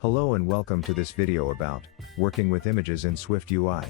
Hello and welcome to this video about working with images in SwiftUI.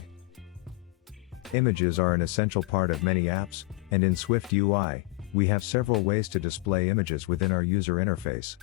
Images are an essential part of many apps, and in SwiftUI, we have several ways to display images within our user interface.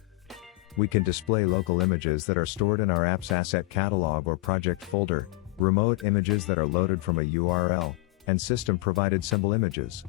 We can display local images that are stored in our app's asset catalog or project folder, remote images that are loaded from a URL, and system-provided symbol images.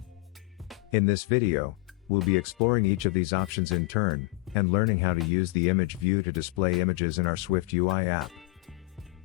In this video, we'll be exploring each of these options in turn, and learning how to use the image view to display images in our SwiftUI app.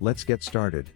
Let's get started.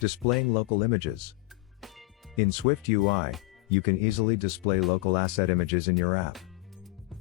Displaying local images. In SwiftUI, you can easily display local asset images in your app.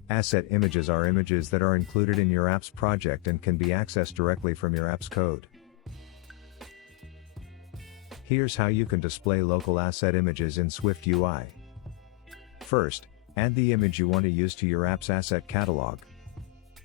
Asset images are images that are included in your app's project and can be accessed directly from your app's code. Here's how you can display local asset images in SwiftUI. First, add the image you want to use to your app's asset catalog.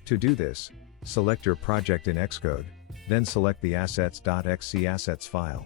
To do this, select your project in Xcode, then select the assets.xc assets file.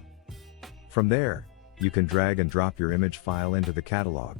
From there, you can drag and drop your image file into the catalog.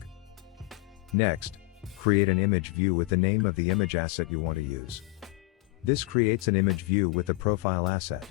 Next, create an image view with the name of the image asset you want to use. This creates an image view with the profile asset.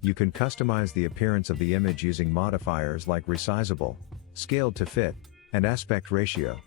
You can customize the appearance of the image using modifiers like resizable, scaled to fit, and aspect ratio.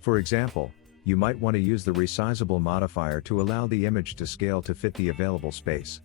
For example, you might want to use the resizable modifier to allow the image to scale to fit the available space.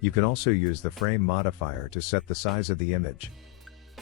You can also use the frame modifier to set the size of the image.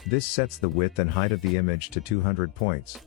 This sets the width and height of the image to 200 points.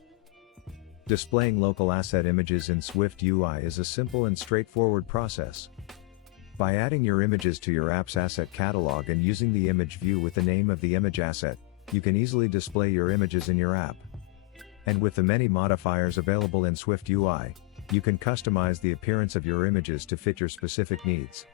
Displaying local asset images in SwiftUI is a simple and straightforward process. By adding your images to your app's asset catalog and using the image view with the name of the image asset, you can easily display your images in your app. And with the many modifiers available in SwiftUI, you can customize the appearance of your images to fit your specific needs.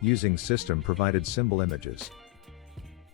Using system-provided symbol images.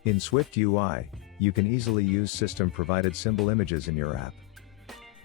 In SwiftUI, you can easily use system-provided symbol images in your app.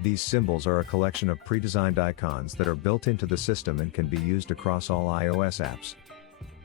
These symbols are a collection of pre-designed icons that are built into the system and can be used across all iOS apps.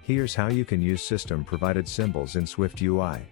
Here's how you can use system-provided symbols in SwiftUI.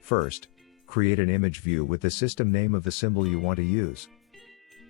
First, create an image view with the system name of the symbol you want to use.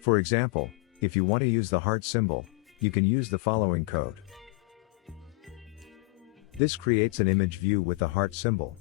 For example, if you want to use the heart symbol, you can use the following code. This creates an image view with the heart symbol.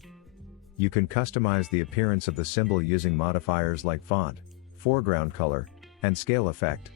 You can customize the appearance of the symbol using modifiers like font, foreground color, and scale effect.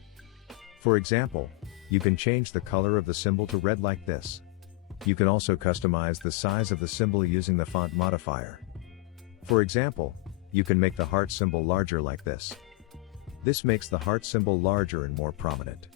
For example, you can change the color of the symbol to red like this. You can also customize the size of the symbol using the font modifier. For example, you can make the heart symbol larger like this. This makes the heart symbol larger and more prominent.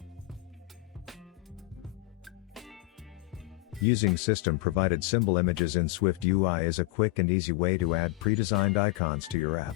Using system-provided symbol images in SwiftUI is a quick and easy way to add pre-designed icons to your app.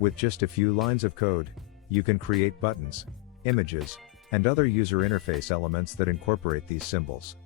With just a few lines of code, you can create buttons, images, and other user interface elements that incorporate these symbols.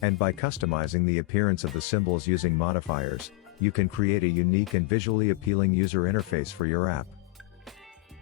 And by customizing the appearance of the symbols using modifiers, you can create a unique and visually appealing user interface for your app.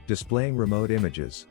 Displaying remote images.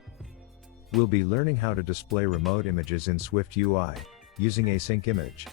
We'll be learning how to display remote images in SwiftUI, using async image.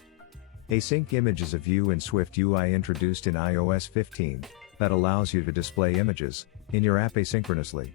Async image is a view in SwiftUI introduced in iOS 15, that allows you to display images in your app asynchronously.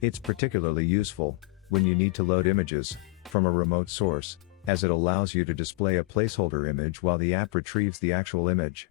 It's particularly useful when you need to load images from a remote source, as it allows you to display a placeholder image while the app retrieves the actual image.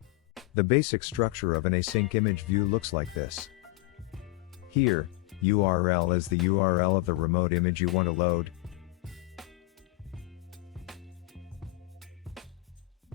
The basic structure of an async image view looks like this. Here, URL is the URL of the remote image you want to load.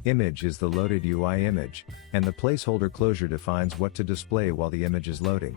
Image is the loaded UI image, and the placeholder closure defines what to display while the image is loading.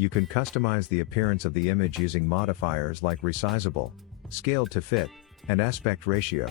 You can customize the appearance of the image using modifiers like resizable, scaled to fit, and aspect ratio.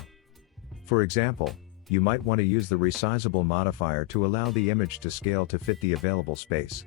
For example, you might want to use the resizable modifier to allow the image to scale to fit the available space.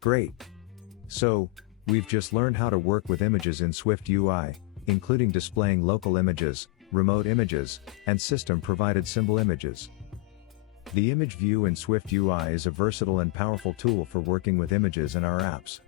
Great! So, we've just learned how to work with images in SwiftUI, including displaying local images, remote images, and system-provided symbol images. The image view in SwiftUI is a versatile and powerful tool for working with images in our apps.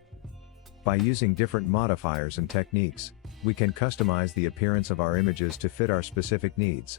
By using different modifiers and techniques, We can customize the appearance of our images to fit our specific needs.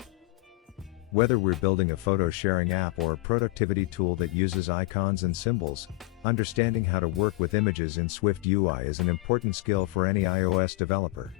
Whether we're building a photo sharing app or a productivity tool that uses icons and symbols, understanding how to work with images in SwiftUI is an important skill for any iOS developer.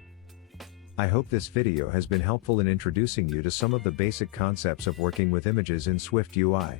I hope this video has been helpful in introducing you to some of the basic concepts of working with images in SwiftUI.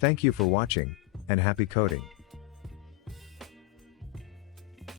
Thank you for watching, and happy coding!